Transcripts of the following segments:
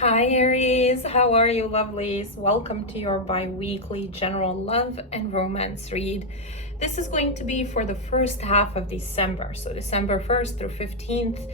Hi Aries, how are you lovelies? Welcome to your bi-weekly general love and romance read. This is going to be for the first half of December, so December 1st through 15th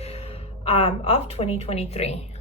of 2023.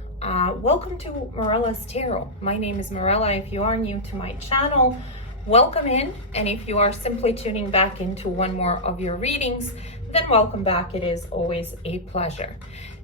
Welcome to Morella's Tarot. My name is Morella. If you are new to my channel, welcome in. And if you are simply tuning back into one more of your readings, then welcome back. It is always a pleasure.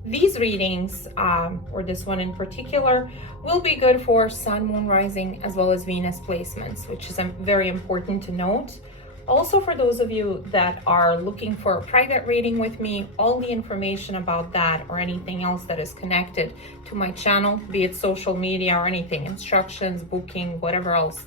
These readings, or this one in particular, will be good for Sun, Moon, Rising, as well as Venus placements, which is very important to note. Also, for those of you that are looking for a private reading with me, all the information about that or anything else that is connected to my channel, be it social media or anything, instructions, booking, whatever else,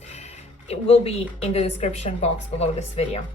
it will be in the description box below this video.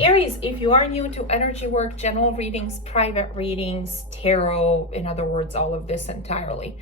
Aries, if you are new to energy work, general readings, private readings, tarot, in other words, all of this entirely,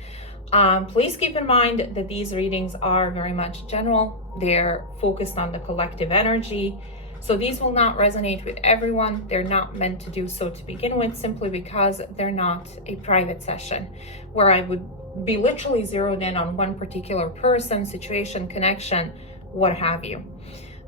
please keep in mind that these readings are very much general. They're focused on the collective energy. So these will not resonate with everyone. They're not meant to do so to begin with, simply because they're not a private session where I would be literally zeroed in on one particular person, situation, connection, what have you.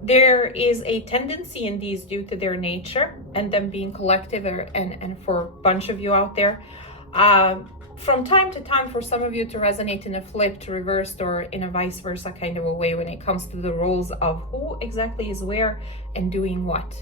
There is a tendency in these, due to their nature and them being collective, and for a bunch of you out there, from time to time, for some of you to resonate in a flipped, reversed, or in a vice versa kind of a way when it comes to the roles of who exactly is where and doing what,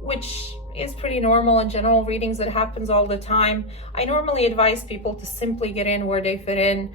which is pretty normal in general readings. It happens all the time. I normally advise people to simply get in where they fit in,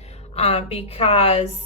because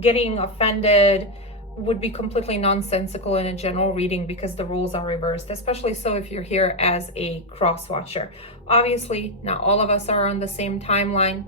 getting offended would be completely nonsensical in a general reading, because the roles are reversed, especially so if you're here as a cross watcher. Obviously, not all of us are on the same timeline,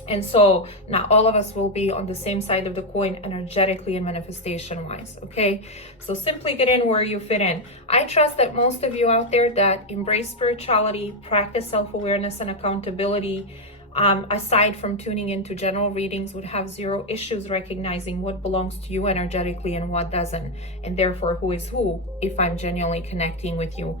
and so not all of us will be on the same side of the coin energetically and manifestation wise. Okay, so simply get in where you fit in. I trust that most of you out there that embrace spirituality, practice self-awareness and accountability, aside from tuning into general readings, would have zero issues recognizing what belongs to you energetically and what doesn't, and therefore who is who if I'm genuinely connecting with you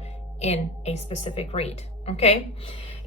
in a specific read. Okay,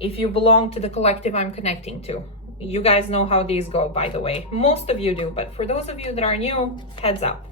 if you belong to the collective I'm connecting to, you guys know how these go, by the way. Most of you do, but for those of you that are new, heads up.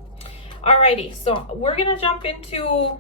Alrighty, so we're gonna jump into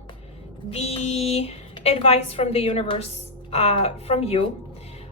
the advice from the universe, from you.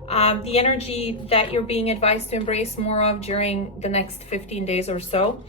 The energy that you're being advised to embrace more of during the next 15 days or so.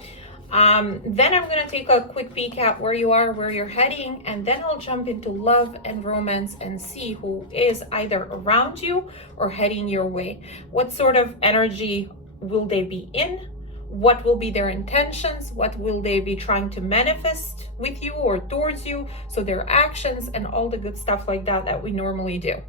Then I'm going to take a quick peek at where you are, where you're heading, and then I'll jump into love and romance and see who is either around you or heading your way. What sort of energy will they be in? What will be their intentions? What will they be trying to manifest with you or towards you? So their actions and all the good stuff like that that we normally do.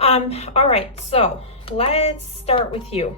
All right, so let's start with you.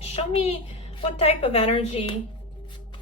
Show me what type of energy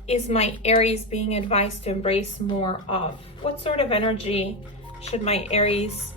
is my Aries being advised to embrace more of? What sort of energy should my Aries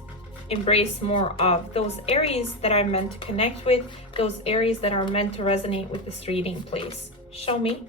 embrace more of? Those Aries that I'm meant to connect with, those Aries that are meant to resonate with this reading, please. Show me.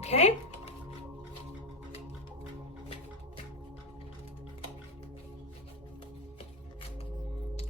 Okay.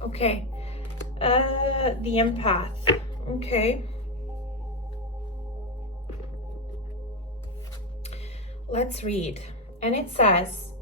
Okay, the empath. Okay, let's read. And it says,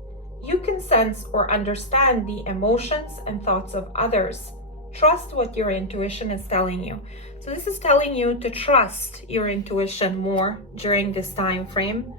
you can sense or understand the emotions and thoughts of others. Trust what your intuition is telling you. So this is telling you to trust your intuition more during this time frame,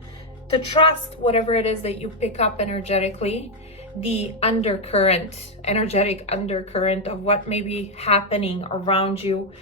to trust whatever it is that you pick up energetically, the undercurrent, energetic undercurrent of what may be happening around you,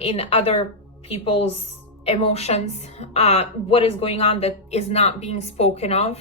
in other people's emotions, what is going on that is not being spoken of.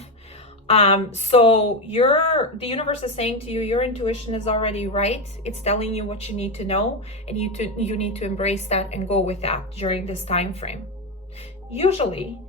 So the universe is saying to you, your intuition is already right. It's telling you what you need to know, and you need to embrace that and go with that during this time frame. Usually,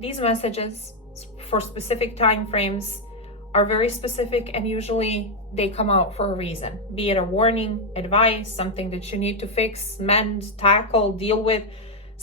these messages for specific time frames are very specific, and usually they come out for a reason, be it a warning, advice, something that you need to fix, mend, tackle, deal with,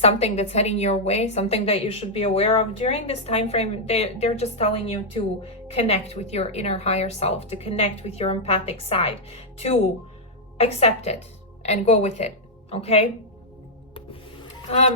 something that's heading your way, something that you should be aware of during this time frame. They're just telling you to connect with your inner higher self, to connect with your empathic side, to accept it and go with it. Okay,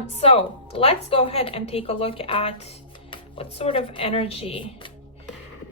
so let's go ahead and take a look at what sort of energy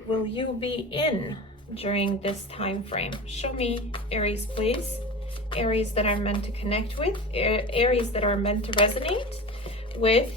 will you be in during this time frame. Show me, Aries, please. Aries that are meant to connect with, Aries that are meant to resonate with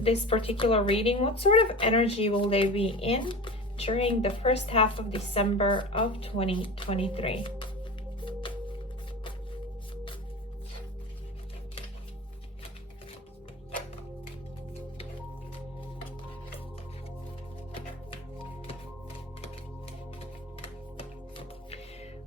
this particular reading. What sort of energy will they be in during the first half of December of 2023?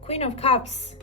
Queen of Cups.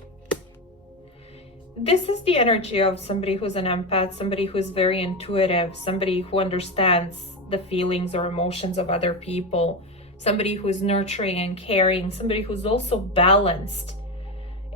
This is the energy of somebody who's an empath, somebody who's very intuitive, somebody who understands the feelings or emotions of other people, somebody who's nurturing and caring, somebody who's also balanced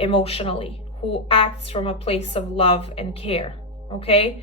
emotionally, who acts from a place of love and care. Okay,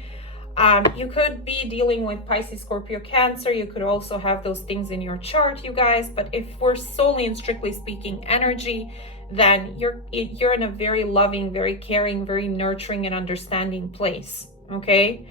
you could be dealing with Pisces, Scorpio, Cancer. You could also have those things in your chart, you guys, but if we're solely and strictly speaking energy, then you're in a very loving, very caring, very nurturing and understanding place. Okay,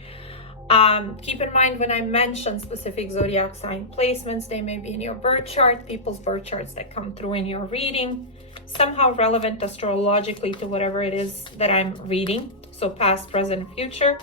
keep in mind when I mention specific zodiac sign placements, they may be in your birth chart, people's birth charts that come through in your reading, somehow relevant astrologically to whatever it is that I'm reading, so past, present, future,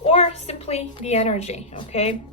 or simply the energy. Okay,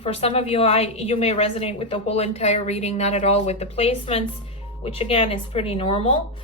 for some of you, you may resonate with the whole entire reading, not at all with the placements, which again is pretty normal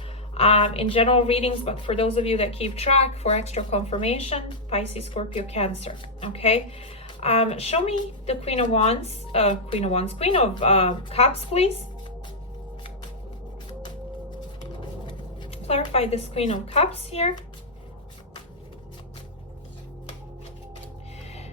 in general readings, but for those of you that keep track, for extra confirmation, Pisces, Scorpio, Cancer. Okay, show me the Queen of Wands, Queen of Cups, please. Clarify this Queen of Cups here.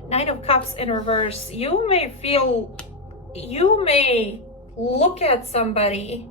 Knight of Cups in reverse. You may look at somebody.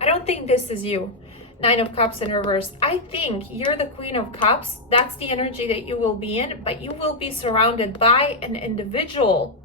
I don't think this is you. Nine of Cups in reverse. I think you're the Queen of Cups. That's the energy that you will be in, but you will be surrounded by an individual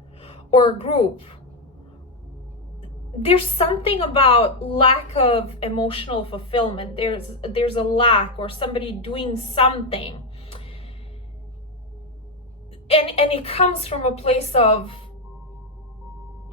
or a group. There's something about lack of emotional fulfillment. There's a lack, or somebody doing something. And it comes from a place of,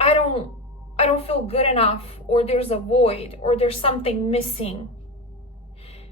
I don't feel good enough, or there's a void, or there's something missing.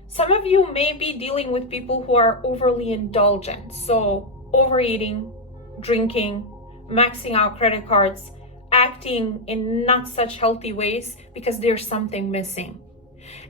Some of you may be dealing with people who are overly indulgent. So overeating, drinking, maxing out credit cards, acting in not such healthy ways because there's something missing.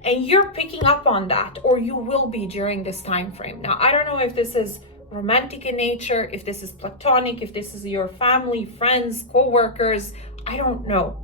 And you're picking up on that, or you will be during this time frame. Now, I don't know if this is romantic in nature, if this is platonic, if this is your family, friends, co-workers, I don't know.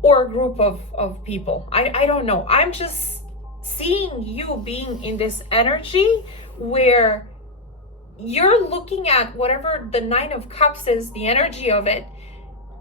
Or a group of people. I don't know. I'm just seeing you being in this energy where you're looking at whatever the Nine of Cups is, the energy of it,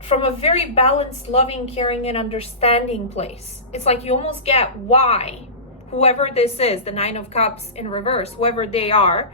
from a very balanced, loving, caring, and understanding place. It's like you almost get why whoever this is, the Nine of Cups in reverse, whoever they are,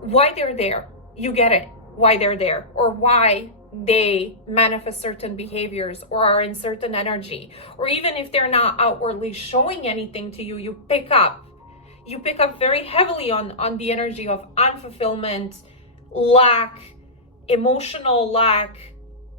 why they're there. You get it, why they're there, or why they manifest certain behaviors or are in certain energy, or even if they're not outwardly showing anything to you, you pick up very heavily on the energy of unfulfillment, lack, emotional lack.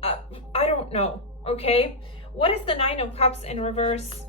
I don't know. Okay, what is the Nine of Cups in reverse?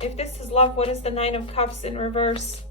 If this is love, what is the Nine of Cups in reverse?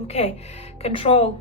Okay, control.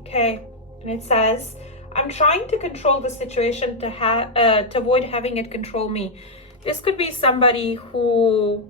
Okay, and it says, I'm trying to control the situation to avoid having it control me. This could be somebody who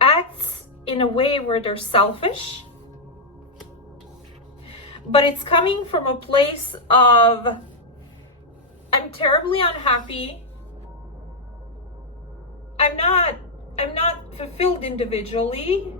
acts in a way where they're selfish, but it's coming from a place of, I'm terribly unhappy. I'm not fulfilled individually.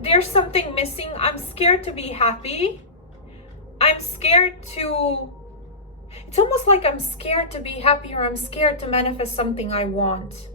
There's something missing. I'm scared to be happy. I'm scared to It's almost like I'm scared to be happy, or I'm scared to manifest something I want.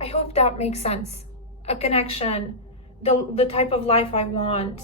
I hope that makes sense. A connection, the type of life I want,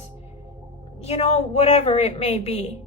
you know, whatever it may be.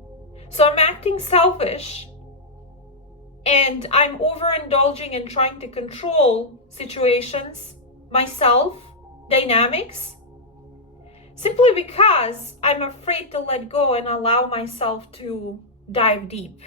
So I'm acting selfish, and I'm overindulging and trying to control situations, myself, dynamics, simply because I'm afraid to let go and allow myself to dive deep.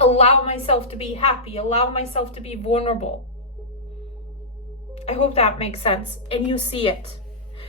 Allow myself to be happy, allow myself to be vulnerable. I hope that makes sense. And you see it.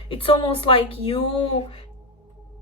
It's almost like you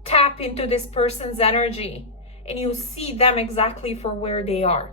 tap into this person's energy and you see them exactly for where they are.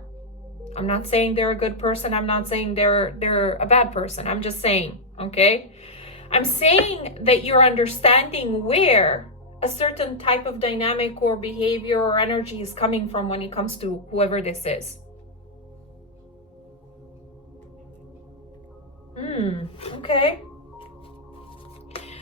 I'm not saying they're a good person. I'm not saying they're a bad person. I'm just saying, okay? I'm saying that you're understanding where a certain type of dynamic or behavior or energy is coming from when it comes to whoever this is. Okay.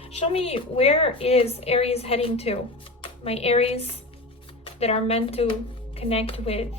Show me, where is Aries heading to? My Aries that are meant to connect with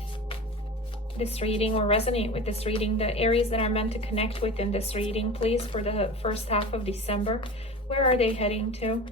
this reading or resonate with this reading, the Aries that are meant to connect with in this reading, please, for the first half of December. Where are they heading to?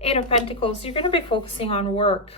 Eight of Pentacles. You're going to be focusing on work,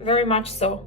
very much so.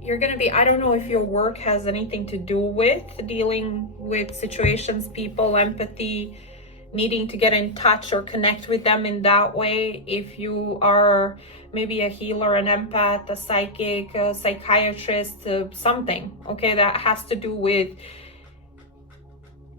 You're going to be, I don't know if your work has anything to do with dealing with situations, people, empathy, needing to get in touch or connect with them in that way. If you are maybe a healer, an empath, a psychic, a psychiatrist, something, okay, that has to do with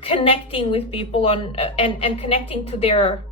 connecting with people on and connecting to their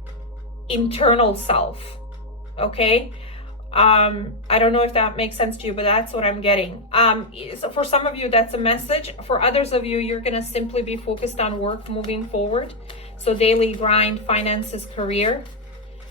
internal self, okay? I don't know if that makes sense to you, but that's what I'm getting. So for some of you, that's a message. For others of you, you're going to simply be focused on work moving forward. So daily grind, finances, career.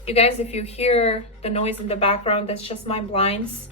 You guys, if you hear the noise in the background, that's just my blinds.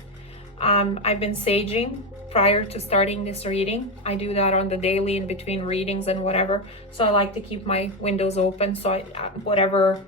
I've been saging prior to starting this reading. I do that on the daily in between readings and whatever. So I like to keep my windows open so whatever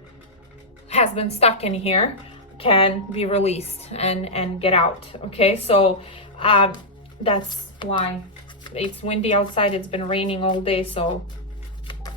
has been stuck in here can be released and get out. Okay, so that's why. It's windy outside. It's been raining all day, so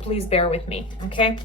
please bear with me. Okay,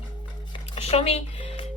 show me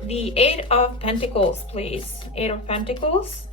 the Eight of Pentacles, please. Eight of Pentacles.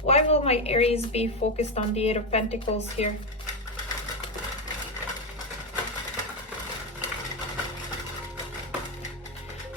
Why will my Aries be focused on the Eight of Pentacles here?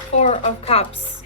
Four of Cups.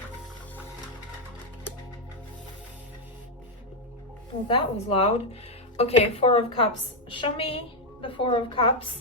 Well, that was loud. Okay, Four of Cups. Show me the Four of Cups.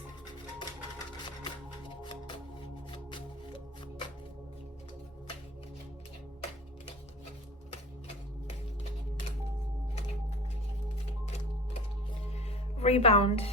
Rebound.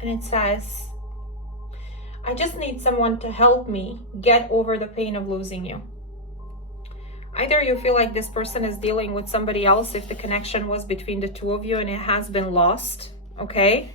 And it says, I just need someone to help me get over the pain of losing you. Either you feel like this person is dealing with somebody else if the connection was between the two of you and it has been lost, okay?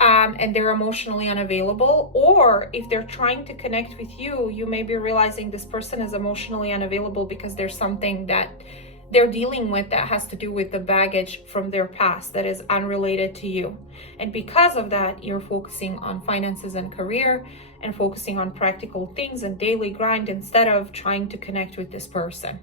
And they're emotionally unavailable, or if they're trying to connect with you, you may be realizing this person is emotionally unavailable because there's something that they're dealing with that has to do with the baggage from their past that is unrelated to you. And because of that, you're focusing on finances and career and focusing on practical things and daily grind instead of trying to connect with this person.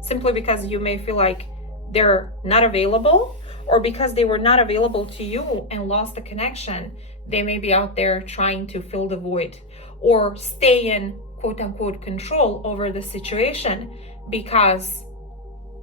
Simply because you may feel like they're not available, or because they were not available to you and lost the connection, they may be out there trying to fill the void or stay in quote unquote control over the situation because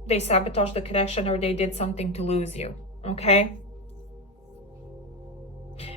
they sabotaged the connection or they did something to lose you, okay?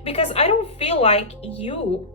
Because I don't feel like you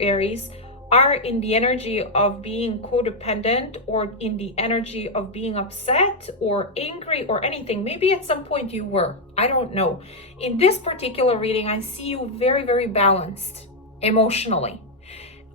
Aries, are in the energy of being codependent or in the energy of being upset or angry or anything. Maybe at some point you were, I don't know. In this particular reading, I see you very, very balanced emotionally.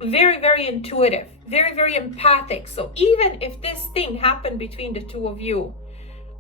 Very, very intuitive, very, very empathic. So even if this thing happened between the two of you,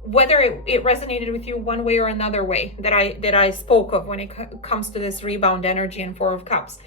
whether it resonated with you one way or another way that I spoke of when it comes to this rebound energy and Four of Cups.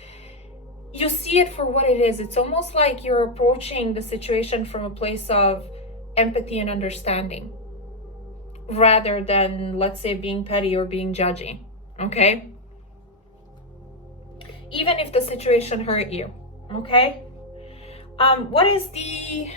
You see it for what it is. It's almost like you're approaching the situation from a place of empathy and understanding, rather than, let's say, being petty or being judgy, okay? Even if the situation hurt you, okay? What is the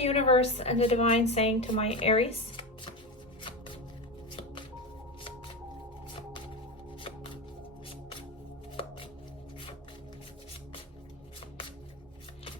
universe and the divine saying to my Aries?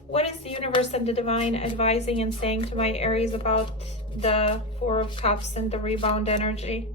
What is the universe and the divine advising and saying to my Aries about the Four of Cups and the rebound energy?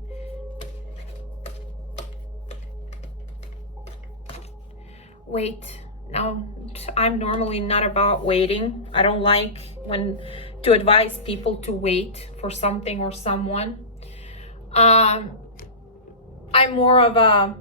Wait. Now, I'm normally not about waiting. I don't like to advise people to wait for something or someone. I'm more of a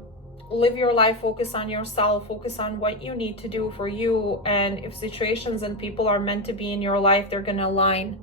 live your life, focus on yourself, focus on what you need to do for you. And if situations and people are meant to be in your life, they're going to align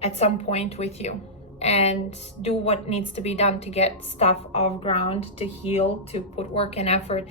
at some point with you and do what needs to be done to get stuff off ground, to heal, to put work and effort.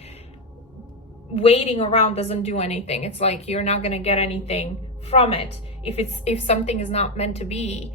Waiting around doesn't do anything. It's like you're not going to get anything from it. If something is not meant to be,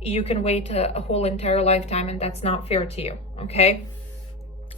you can wait a whole entire lifetime, and that's not fair to you, okay?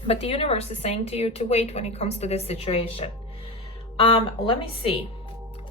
But the universe is saying to you to wait when it comes to this situation. Let me see.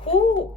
Who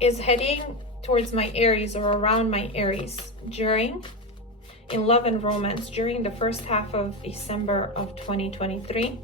is heading towards my Aries or around my Aries in love and romance during the first half of December of 2023?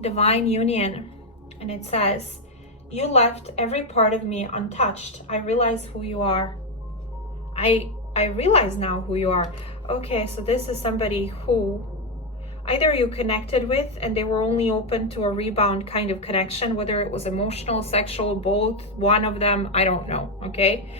Divine union. And it says, you left every part of me untouched. I realize who you are. I realize now who you are. Okay, so this is somebody who either you connected with and they were only open to a rebound kind of connection, whether it was emotional, sexual, both, one of them, I don't know, okay?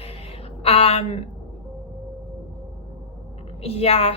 Yeah,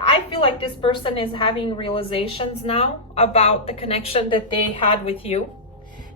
I feel like this person is having realizations now about the connection that they had with you,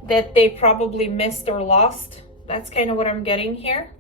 that they probably missed or lost. That's kind of what I'm getting here.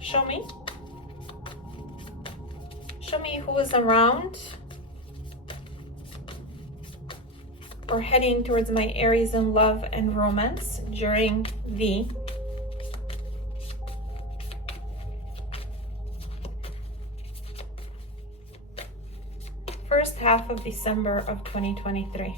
Show me who is around or heading towards my Aries in love and romance during the first half of December of 2023.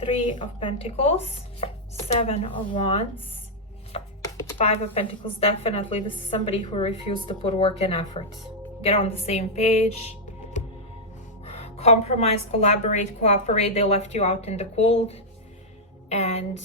Three of Pentacles, Seven of Wands, Five of Pentacles. Definitely this is somebody who refused to put work and effort. Get on the same page, compromise, collaborate, cooperate. They left you out in the cold and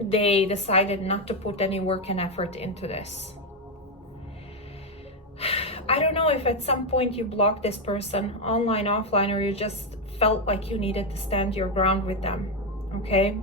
they decided not to put any work and effort into this. I don't know if at some point you blocked this person online, offline, or you just felt like you needed to stand your ground with them, okay?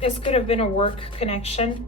This could have been a work connection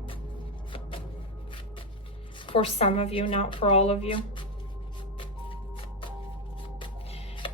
for some of you, not for all of you.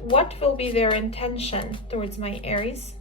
What will be their intention towards my Aries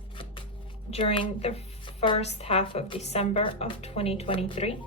during the first half of December of 2023?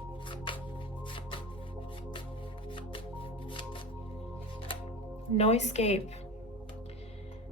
No escape.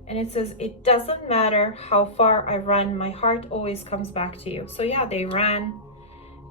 And it says, it doesn't matter how far I run, my heart always comes back to you. So yeah, they ran.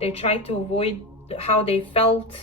They tried to avoid how they felt.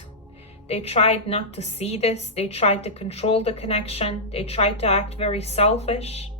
They tried not to see this. They tried to control the connection. They tried to act very selfish.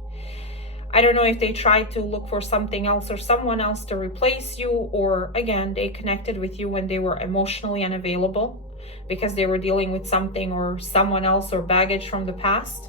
I don't know if they tried to look for something else or someone else to replace you, or again, they connected with you when they were emotionally unavailable because they were dealing with something or someone else or baggage from the past.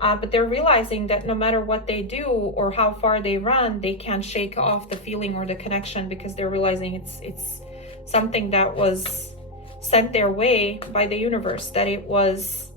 But they're realizing that no matter what they do or how far they run, they can't shake off the feeling or the connection because they're realizing it's something that was sent their way by the universe, that it was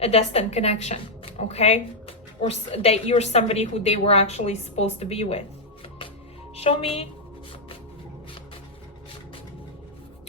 a destined connection, okay? Or that you're somebody who they were actually supposed to be with. Show me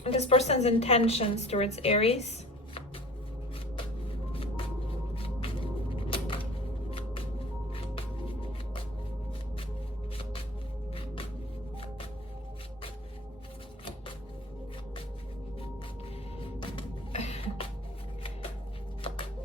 this person's intentions towards Aries.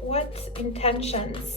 What intentions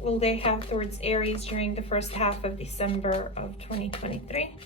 will they have towards Aries during the first half of December of 2023?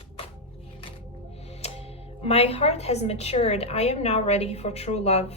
My heart has matured. I am now ready for true love.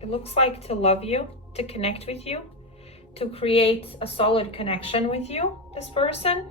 It looks like to love you, to connect with you, to create a solid connection with you, this person.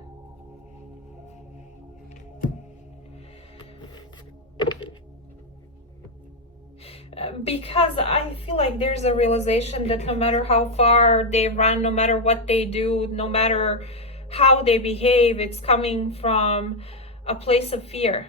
Because I feel like there's a realization that no matter how far they run, no matter what they do, no matter how they behave, it's coming from a place of fear,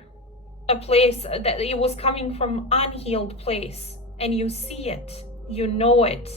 a place that it was coming from unhealed place, and you see it, you know it,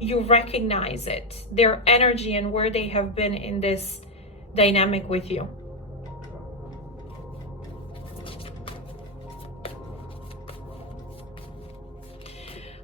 you recognize it, their energy and where they have been in this dynamic with you.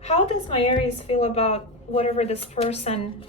How does my Aries feel about whatever this person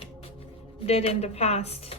did in the past?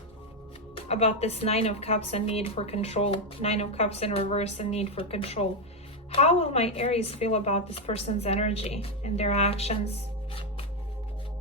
About this Nine of Cups and need for control, Nine of Cups in reverse and need for control. How will my Aries feel about this person's energy and their actions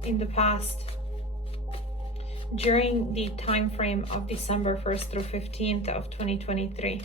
in the past during the time frame of December 1st through 15th of 2023?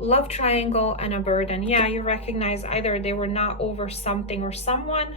Love triangle and a burden. Yeah, you recognize either they were not over something or someone,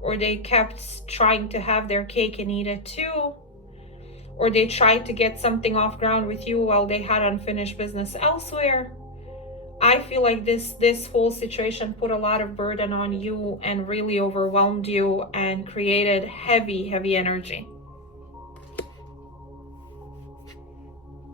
or they kept trying to have their cake and eat it too, or they tried to get something off ground with you while they had unfinished business elsewhere. I feel like this whole situation put a lot of burden on you and really overwhelmed you and created heavy energy.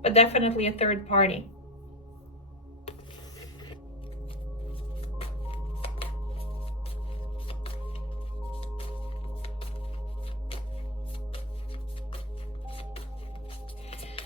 But definitely a third party.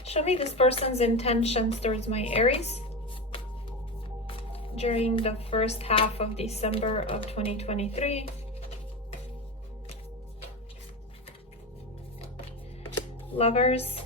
Show me this person's intentions towards my Aries during the first half of December of 2023. Lovers,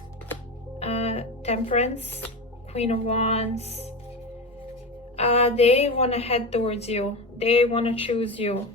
Temperance, Queen of Wands. They want to head towards you. They want to choose you.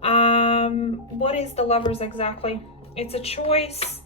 What is the Lovers exactly? It's a choice.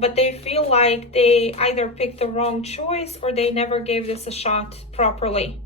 But they feel like they either picked the wrong choice or they never gave this a shot properly.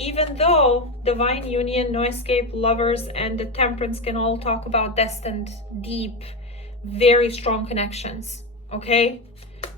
Even though Divine Union, No Escape, Lovers, and the Temperance can all talk about destined, deep, very strong connections, okay?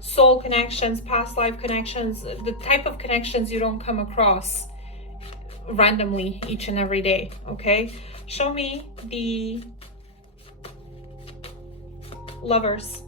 Soul connections, past life connections, the type of connections you don't come across randomly each and every day, okay? Show me the Lovers.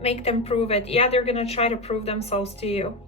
Make them prove it. Yeah, they're gonna try to prove themselves to you.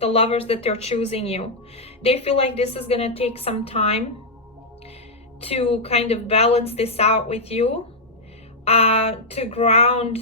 The Lovers that they're choosing you, they feel like this is gonna take some time to kind of balance this out with you, to ground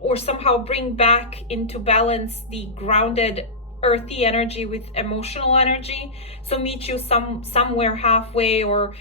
or somehow bring back into balance the grounded earthy energy with emotional energy. So meet you somewhere halfway, or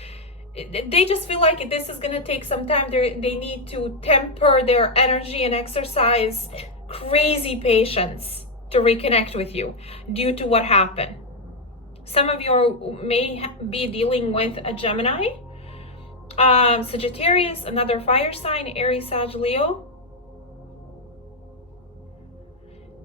they just feel like this is going to take some time. They need to temper their energy and exercise crazy patience to reconnect with you due to what happened. Some of you may be dealing with a Gemini, Sagittarius, another fire sign, Aries, Sag, Leo.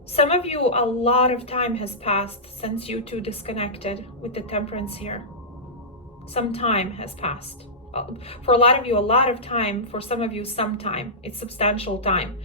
Some of you, a lot of time has passed since you two disconnected with the Temperance here. Some time has passed. For a lot of you, a lot of time. For some of you, some time. It's substantial time.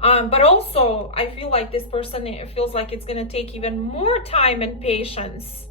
But also, I feel like this person, it feels like it's going to take even more time and patience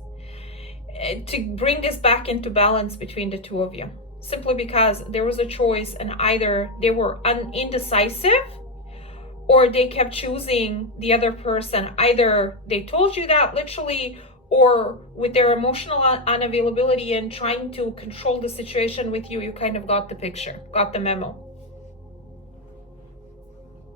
to bring this back into balance between the two of you. Simply because there was a choice, and either they were indecisive or they kept choosing the other person. Either they told you that literally, or with their emotional unavailability and trying to control the situation with you, you kind of got the picture, got the memo.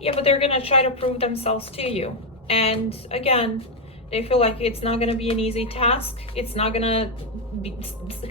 Yeah, but they're gonna try to prove themselves to you. And again, they feel like it's not gonna be an easy task. It's not gonna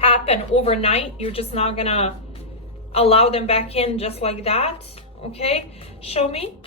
happen overnight. You're just not gonna allow them back in just like that. Okay, show me.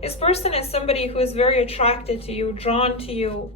This person is somebody who is very attracted to you, drawn to you.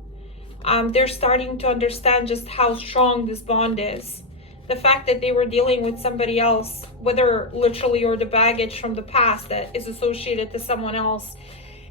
They're starting to understand just how strong this bond is. The fact that they were dealing with somebody else, whether literally or the baggage from the past that is associated to someone else,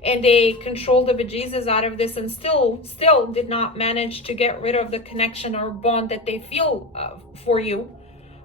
and they controlled the bejesus out of this and still did not manage to get rid of the connection or bond that they feel for you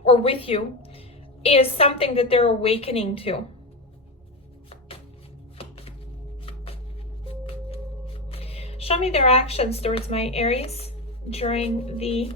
or with you, is something that they're awakening to. Show me their actions towards my Aries during the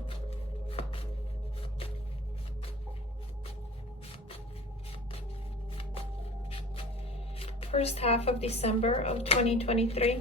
first half of December of 2023.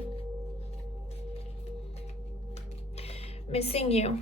Missing you,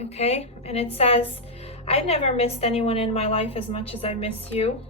okay? And it says, I've never missed anyone in my life as much as I miss you.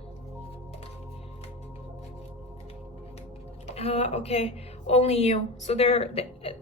Okay, only you. So they're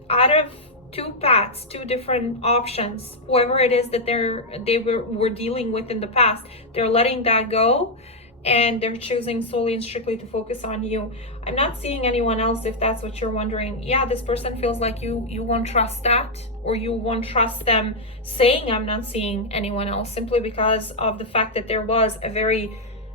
out of two paths, two different options. Whoever it is that they were dealing with in the past, they're letting that go, and they're choosing solely and strictly to focus on you. I'm not seeing anyone else, if that's what you're wondering. Yeah, this person feels like you won't trust that, or you won't trust them saying I'm not seeing anyone else, simply because of the fact that there was a very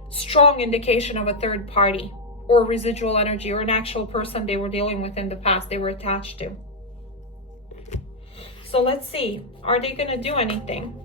strong indication of a third party or residual energy or an actual person they were dealing with in the past, they were attached to. So let's see, are they going to do anything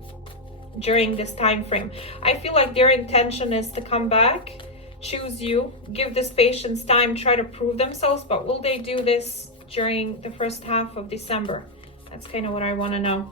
during this time frame? I feel like their intention is to come back, choose you, give this patience time, try to prove themselves, but will they do this during the first half of December? That's kind of what I want to know.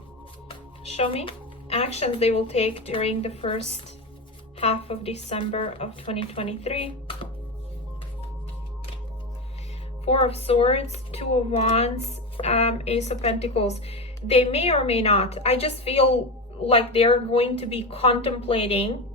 Show me actions they will take during the first half of December of 2023. Four of Swords, Two of Wands, Ace of Pentacles. They may or may not. I just feel like they're going to be contemplating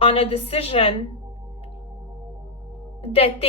on a decision that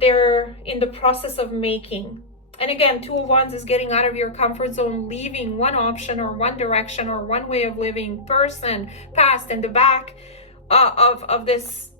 they're in the process of making. And again, Two of Wands is getting out of your comfort zone, leaving one option or one direction or one way of living, person, past, and the back of this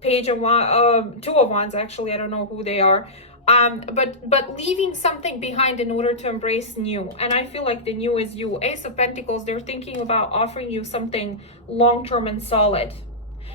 page of Two of Wands. Actually, I don't know who they are. But leaving something behind in order to embrace new. And I feel like the new is you. Ace of Pentacles, they're thinking about offering you something long-term and solid.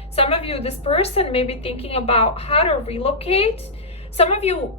Some of you, this person may be thinking about how to relocate. Some of you,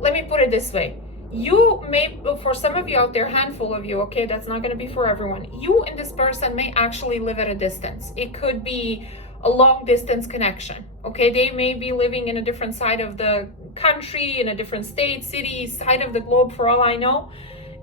let me put it this way. You may, for some of you out there, handful of you, okay, that's not going to be for everyone. You and this person may actually live at a distance. It could be a long distance connection, okay? They may be living in a different side of the country, in a different state, city, side of the globe, for all I know.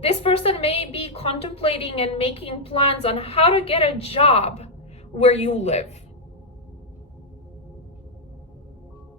This person may be contemplating and making plans on how to get a job where you live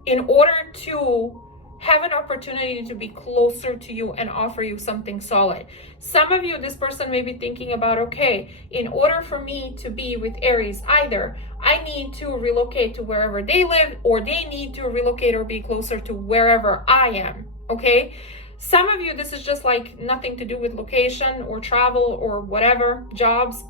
in order to have an opportunity to be closer to you and offer you something solid. Some of you, this person may be thinking about, okay, in order for me to be with Aries, either I need to relocate to wherever they live, or they need to relocate or be closer to wherever I am, okay? Some of you, this is just like nothing to do with location or travel or whatever, jobs.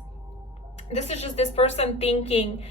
This is just this person thinking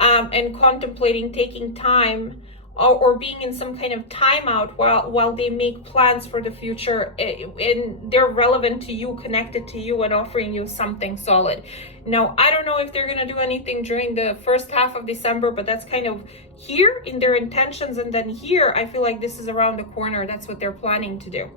and contemplating taking time or being in some kind of timeout while they make plans for the future, and they're relevant to you, connected to you, and offering you something solid. Now, I don't know if they're going to do anything during the first half of December, but that's kind of here in their intentions. And then here, I feel like this is around the corner. That's what they're planning to do.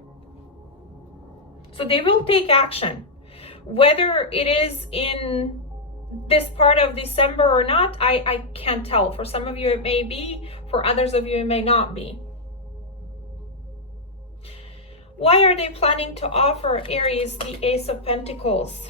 So they will take action. Whether it is in this part of December or not, I can't tell. For some of you it may be, for others of you it may not be. Why are they planning to offer Aries the Ace of Pentacles?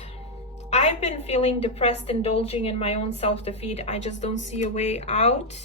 I've been feeling depressed, indulging in my own self-defeat. I just don't see a way out.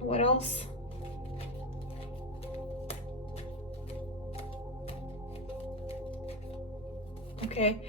What else? Okay.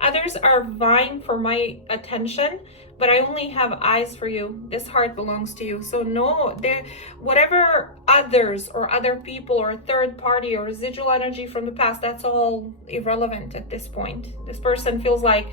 Others are vying for my attention, but I only have eyes for you. This heart belongs to you. So no, there, whatever others or other people or third party or residual energy from the past, that's all irrelevant at this point. This person feels like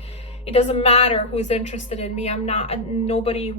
it doesn't matter who's interested in me. I'm not, nobody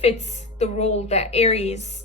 fits the role that Aries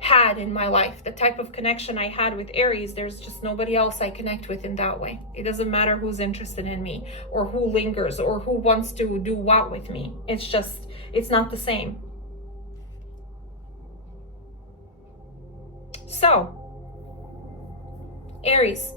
had in my life. The type of connection I had with Aries, there's just nobody else I connect with in that way. It doesn't matter who's interested in me or who lingers or who wants to do what with me. It's just, it's not the same. So, Aries,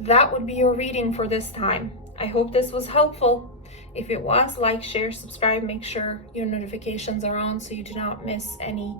that would be your reading for this time. I hope this was helpful. If it was, like, share, subscribe, make sure your notifications are on so you do not miss any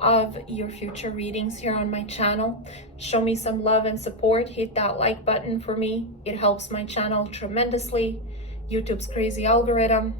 of your future readings here on my channel. Show me some love and support. Hit that like button for me. It helps my channel tremendously. YouTube's crazy algorithm.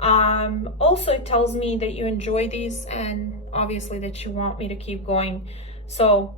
Also, it tells me that you enjoy these and obviously that you want me to keep going. So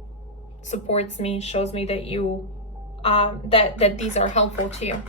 supports me, shows me that you that these are helpful to you.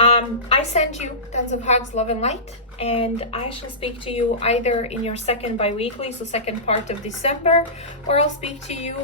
I send you tons of hugs, love and light, and I shall speak to you either in your second bi-weekly, so second part of December, or I'll speak to you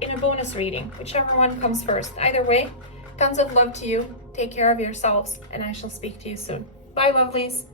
in a bonus reading, whichever one comes first. Either way, tons of love to you. Take care of yourselves, and I shall speak to you soon. Bye, lovelies.